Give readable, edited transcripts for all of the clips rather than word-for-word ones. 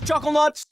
us, Chuckle Nuts!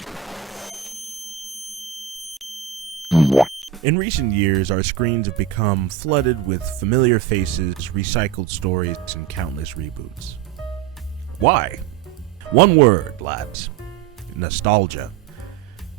In recent years, our screens have become flooded with familiar faces, recycled stories, and countless reboots. Why? One word, lads. Nostalgia.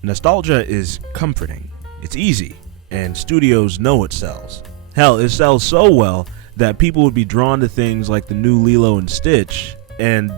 Nostalgia is comforting. It's easy, and studios know it sells. Hell, it sells so well that people would be drawn to things like the new Lilo and Stitch, and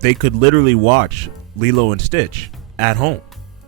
they could literally watch Lilo and Stitch at home.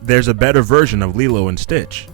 There's a better version of Lilo and Stitch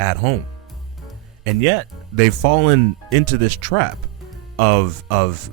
at home. And yet, they've fallen into this trap of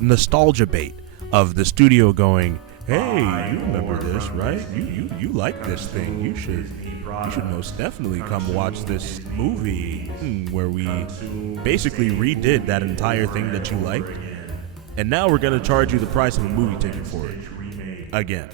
nostalgia bait, of the studio going, hey, you remember this, right? You like this thing. You should most definitely come watch this movie where we basically redid that entire thing that you liked. And now we're going to charge you the price of a movie ticket for it. Again.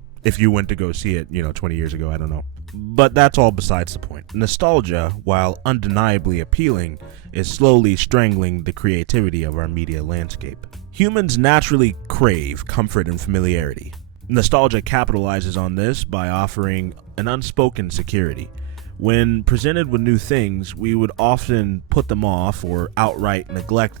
If you went to go see it, 20 years ago, I don't know. But that's all besides the point. Nostalgia, while undeniably appealing, is slowly strangling the creativity of our media landscape. Humans naturally crave comfort and familiarity. Nostalgia capitalizes on this by offering an unspoken security. When presented with new things, we would often put them off or outright neglect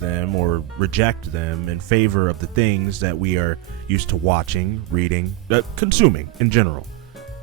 them or reject them in favor of the things that we are used to watching, reading, consuming in general.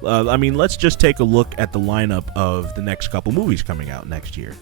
Let's just take a look at the lineup of the next couple movies coming out next year.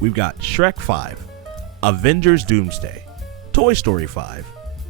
We've got Shrek 5, Avengers Doomsday, Toy Story 5,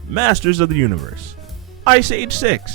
Masters of the Universe, Ice Age 6.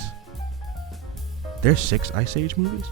There's 6 Ice Age movies?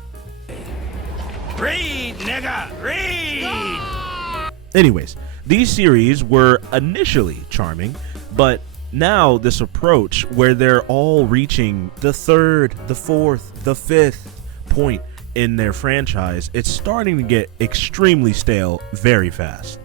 Read, nigga! Read! Anyways, these series were initially charming, but now this approach where they're all reaching the 3rd, the 4th, the 5th point in their franchise, it's starting to get extremely stale very fast.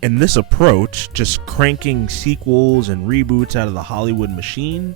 And this approach, just cranking sequels and reboots out of the Hollywood machine,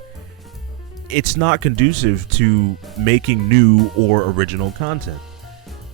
it's not conducive to making new or original content.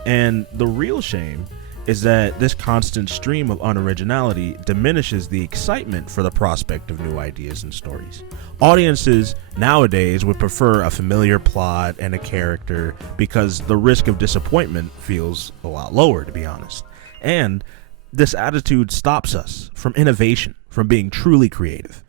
And the real shame is that this constant stream of unoriginality diminishes the excitement for the prospect of new ideas and stories. Audiences nowadays would prefer a familiar plot and a character because the risk of disappointment feels a lot lower, to be honest. And this attitude stops us from innovation, from being truly creative.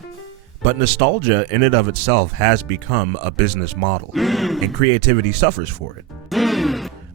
But nostalgia in and of itself has become a business model, and creativity suffers for it.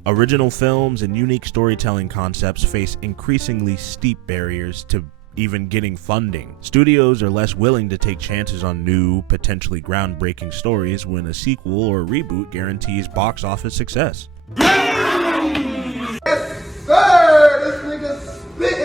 Original films and unique storytelling concepts face increasingly steep barriers to even getting funding. Studios are less willing to take chances on new, potentially groundbreaking stories when a sequel or a reboot guarantees box office success.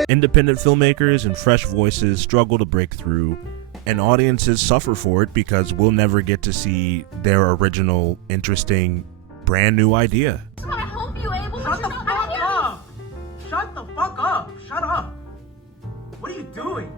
Independent filmmakers and fresh voices struggle to break through, and audiences suffer for it because we'll never get to see their original, interesting, brand new idea. I hope you're able to Shut the fuck up! Shut the fuck up! Shut up! What are you doing?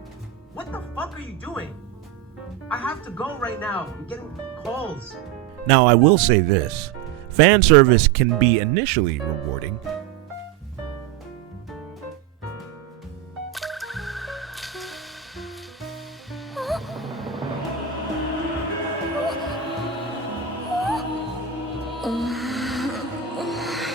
What the fuck are you doing? I have to go right now. I'm getting calls. Now, I will say this. Fan service can be initially rewarding.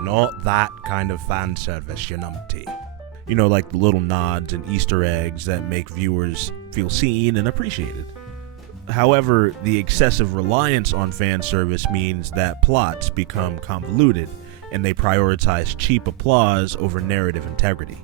Not that kind of fan service, you numpty. Like the little nods and Easter eggs that make viewers feel seen and appreciated. However, the excessive reliance on fan service means that plots become convoluted and they prioritize cheap applause over narrative integrity.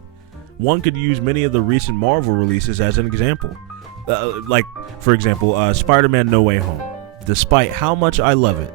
One could use many of the recent Marvel releases as an example. For example, Spider-Man No Way Home. Despite how much I love it,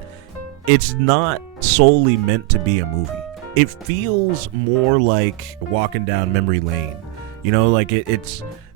it's not solely meant to be a movie. It feels more like walking down memory lane.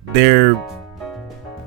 They're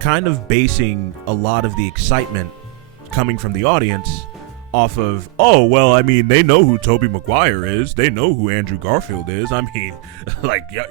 kind of basing a lot of the excitement coming from the audience off of, they know who Tobey Maguire is. They know who Andrew Garfield is.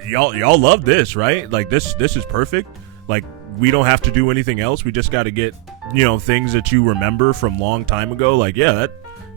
Y'all love this, right? This is perfect. We don't have to do anything else. We just got to get things that you remember from long time ago, like, yeah,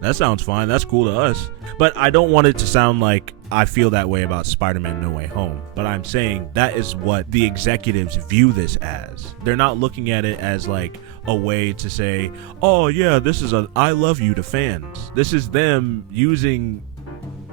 that sounds fine, that's cool to us. But I don't want it to sound like I feel that way about Spider-Man No Way Home. But I'm saying that is what the executives view this as. They're not looking at it as like a way to say, oh yeah, this is a I love you to fans. This is them using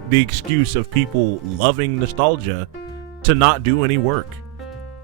the excuse of people loving nostalgia to not do any work.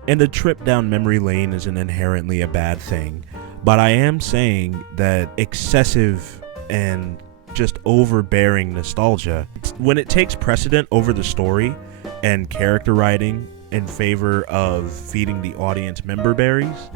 And a trip down memory lane isn't inherently a bad thing, but I am saying that excessive and just overbearing nostalgia, when it takes precedent over the story and character writing in favor of feeding the audience member berries,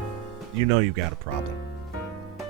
you've got a problem.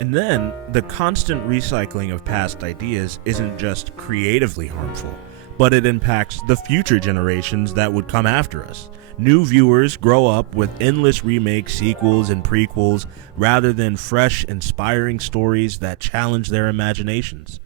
And then the constant recycling of past ideas isn't just creatively harmful, but it impacts the future generations that would come after us. New viewers grow up with endless remakes, sequels, and prequels rather than fresh, inspiring stories that challenge their imaginations.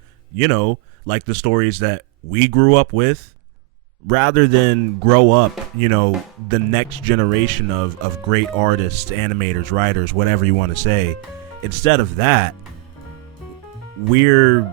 Like the stories that we grew up with, rather than grow up, the next generation of great artists, animators, writers, whatever you want to say. Instead of that, we're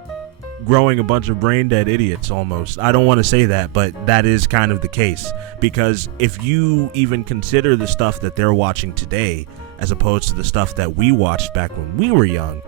growing a bunch of brain dead idiots almost. I don't want to say that, but that is kind of the case. Because if you even consider the stuff that they're watching today, as opposed to the stuff that we watched back when we were young,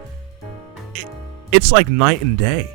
it's like night and day,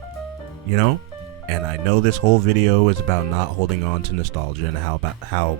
And I know this whole video is about not holding on to nostalgia and how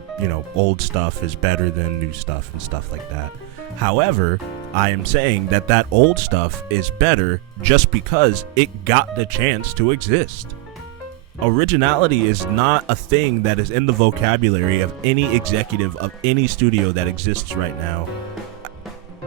old stuff is better than new stuff and stuff like that. However, I am saying that old stuff is better just because it got the chance to exist. Originality is not a thing that is in the vocabulary of any executive of any studio that exists right now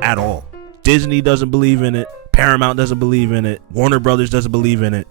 at all. Disney doesn't believe in it. Paramount doesn't believe in it. Warner Brothers doesn't believe in it.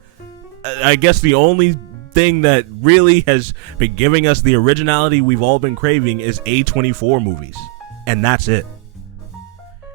I guess the only thing that really has been giving us the originality we've all been craving is A24 movies. And that's it.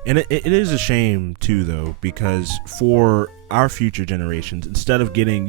And it is a shame, too, though, because for our future generations, instead of getting,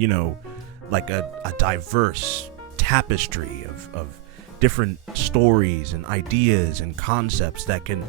like a diverse tapestry of different stories and ideas and concepts that can,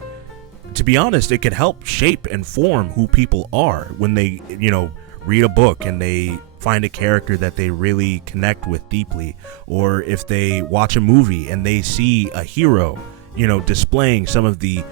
to be honest, it could help shape and form who people are when they, read a book and they find a character that they really connect with deeply, or if they watch a movie and they see a hero, displaying some of the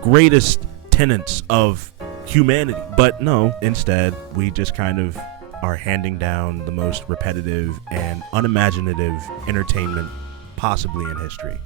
greatest tenets of humanity. But no, instead we just kind of are handing down the most repetitive and unimaginative entertainment possibly in history.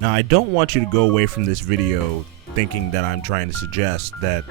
Now, I don't want you to go away from this video thinking that I'm trying to suggest that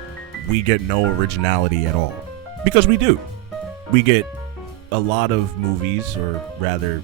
we get no originality at all, because we do. We get a lot of movies, or rather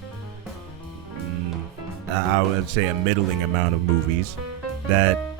I would say a middling amount of movies that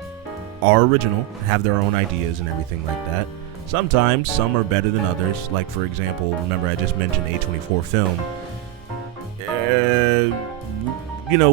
are original, have their own ideas and everything like that. Sometimes some are better than others. Like, for example, remember I just mentioned A24 film.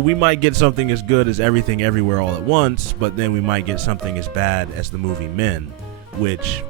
We might get something as good as Everything Everywhere All at Once, but then we might get something as bad as the movie Men, which,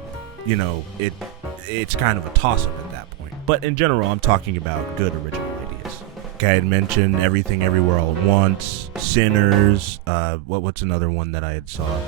it's kind of a toss-up at that point. But in general, I'm talking about good original ideas. Okay, I had mentioned Everything Everywhere All at Once, Sinners, what's another one that I had saw?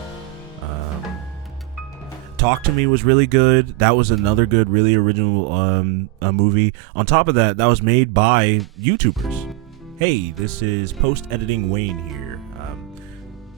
Talk to Me was really good. That was another good, really original movie. On top of that, that was made by YouTubers. Hey, this is post-editing Wayne here.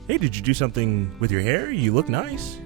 Hey, did you do something with your hair? You look nice.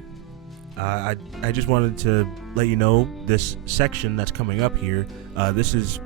I just wanted to let you know this section that's coming up here. This is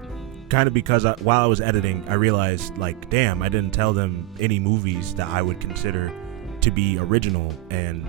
kind of because while I was editing, I realized, like, damn, I didn't tell them any movies that I would consider to be original and,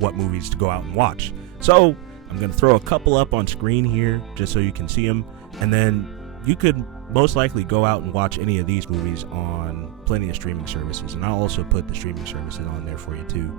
what movies to go out and watch. So I'm going to throw a couple up on screen here just so you can see them. And then you could most likely go out and watch any of these movies on plenty of streaming services. And I'll also put the streaming services on there for you too.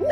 Woo!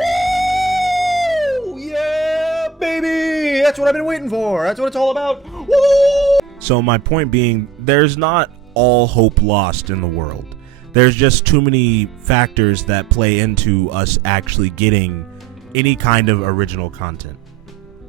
Yeah, baby! That's what I've been waiting for. That's what it's all about. Woo! So my point being, there's not all hope lost in the world. There's just too many factors that play into us actually getting any kind of original content.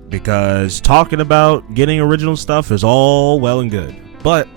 Because talking about getting original stuff is all well and good, but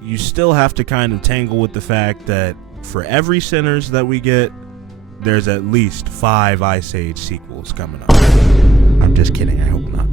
you still have to kind of tangle with the fact that for every Sinners that we get, there's at least 5 Ice Age sequels coming up. I'm just kidding, I hope not.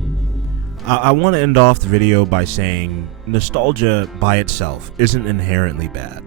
I want to end off the video by saying nostalgia by itself isn't inherently bad.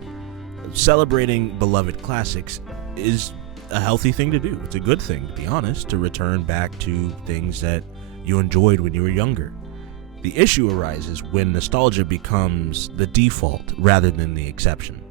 Celebrating beloved classics is a healthy thing to do. It's a good thing, to be honest, to return back to things that you enjoyed when you were younger. The issue arises when nostalgia becomes the default rather than the exception.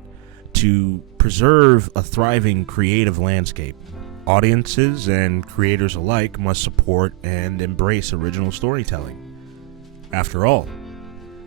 To preserve a thriving creative landscape, audiences and creators alike must support and embrace original storytelling. After all,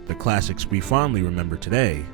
the classics we fondly remember today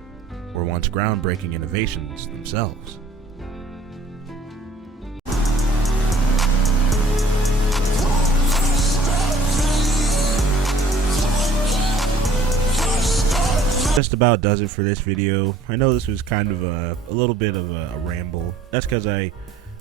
were once groundbreaking innovations themselves. Just about does it for this video. I know this was kind of a little bit of a ramble. That's because I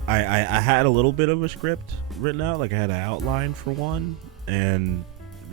had a little bit of a script written out, like I had an outline for one, and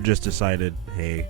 just decided, hey,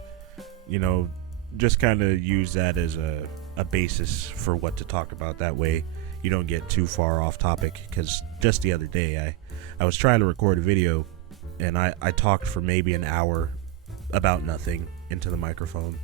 you know, just kind of use that as a basis for what to talk about. That way you don't get too far off topic, because just the other day I was trying to record a video and I talked for maybe an hour about nothing into the microphone,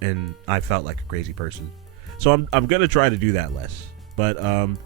and I felt like a crazy person. So I'm gonna try to do that less, but I'm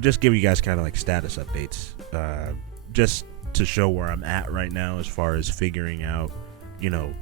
just giving you guys kind of like status updates, just to show where I'm at right now as far as figuring out, you know,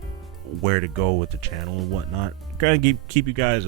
where to go with the channel and whatnot. Kind of keep you guys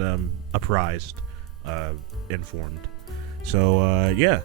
apprised, informed. So yeah,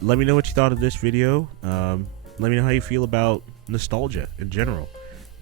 let me know what you thought of this video. Let me know how you feel about nostalgia in general.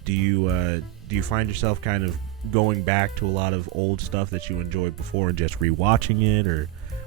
Do you find yourself kind of going back to a lot of old stuff that you enjoyed before and just rewatching it,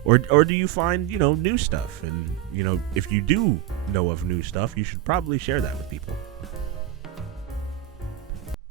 or do you find, you know, new stuff? And, you know, if you do know of new stuff, you should probably share that with people.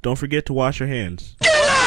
Don't forget to wash your hands.